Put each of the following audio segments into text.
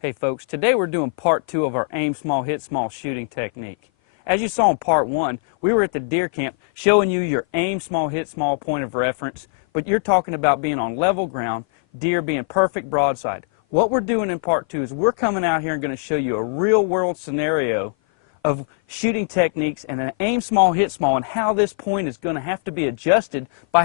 Hey folks, today we're doing part 2 of our aim small, hit small shooting technique. As you saw in part 1, we were at the deer camp showing you your aim small, hit small point of reference, but you're talking about being on level ground, deer being perfect broadside. What we're doing in part 2 is we're coming out here and going to show you a real world scenario of shooting techniques and an aim small, hit small, and how this point is going to have to be adjusted by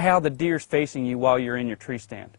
how the deer's facing you while you're in your tree stand.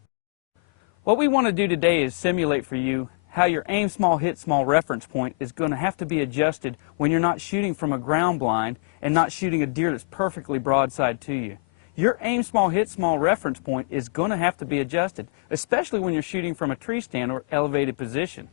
What we want to do today is simulate for you how your aim small, hit small reference point is going to have to be adjusted when you're not shooting from a ground blind and not shooting a deer that's perfectly broadside to you. Your aim small, hit small reference point is going to have to be adjusted, especially when you're shooting from a tree stand or elevated position.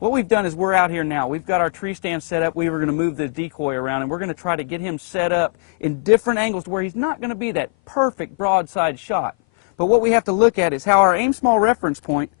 What we've done is we're out here now. We've got our tree stand set up. We were going to move the decoy around, and we're going to try to get him set up in different angles where he's not going to be that perfect broadside shot. But what we have to look at is how our aim small reference point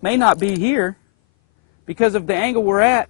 may not be here. Because of the angle we're at,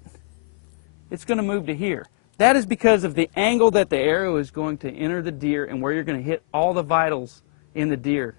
it's going to move to here. That is because of the angle that the arrow is going to enter the deer and where you're going to hit all the vitals in the deer.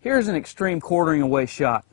Here's an extreme quartering away shot.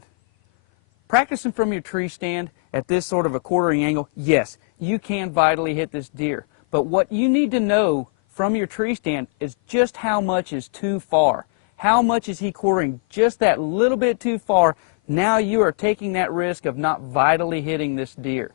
Practicing from your tree stand at this sort of a quartering angle, yes, you can vitally hit this deer. But what you need to know from your tree stand is just how much is too far. How much is he quartering just that little bit too far? Now you are taking that risk of not vitally hitting this deer.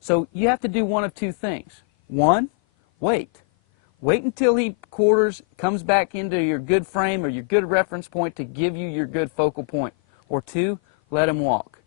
So you have to do one of two things. One, wait. Wait until he quarters, comes back into your good frame or your good reference point to give you your good focal point. Or two, let him walk.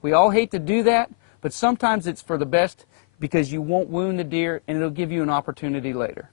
We all hate to do that, but sometimes it's for the best because you won't wound the deer and it'll give you an opportunity later.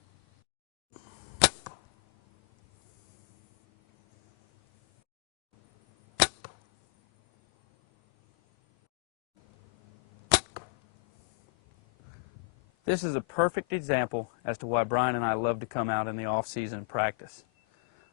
This is a perfect example as to why Brian and I love to come out in the off-season and practice.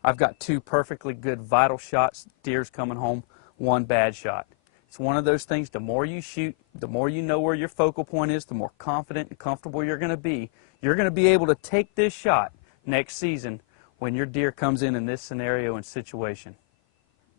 I've got two perfectly good vital shots, deer's coming home, one bad shot. It's one of those things, the more you shoot, the more you know where your focal point is, the more confident and comfortable you're going to be. You're going to be able to take this shot next season when your deer comes in this scenario and situation.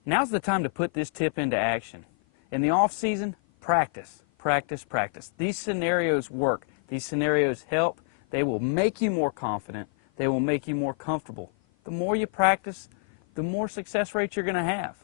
Now's the time to put this tip into action. In the off-season, practice, practice, practice. These scenarios work. These scenarios help. They will make you more confident. They will make you more comfortable. The more you practice, the more success rate you're going to have.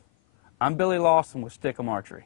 I'm Billy Lawson with Stickum Archery.